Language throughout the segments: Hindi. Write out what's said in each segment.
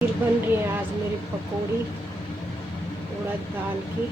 खीर बन रही है आज मेरी पकौड़ी उड़द दाल की।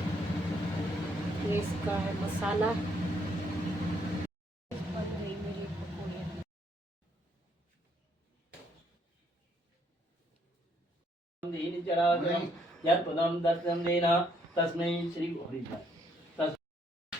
ये इसका है मसाला। बन रही मेरी पकौड़ियाँ। तस्मै श्री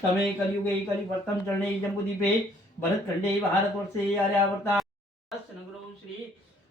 तमे कलियुगे कलिवर्तम चरणे जम्बुदीपे भरतखंडे भारतवर्षे आर्यावर्ता श्री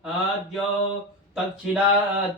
आद्य तक्षशिला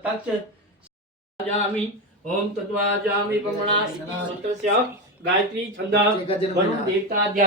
तक्षजामि ओम तत्वाजामि ब्रह्मणा इति मंत्रस्य गायत्री छंद वरुण देवताद्य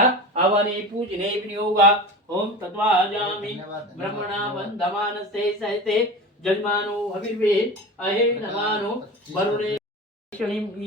आवाने पूजने विनियोगा ओम तत्वाजामि ब्रह्मणा वंदमानस्ते सहिते जन्मानो हविर्वे अहे नमानो वरुणे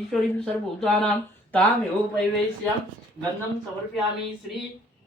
ईश्वरीं सर्वभूतानां तामेवोपैवेश्यं गन्धं समर्पयामि श्री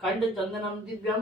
खंड चंदनं दिव्यं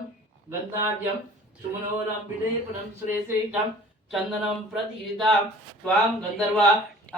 गन्धाढ्यं सुमनोरं विलेपनं श्रेष्ठं चंदनं प्रतिहितां त्वां गंधर्वा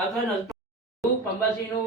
अघन पंबसिनो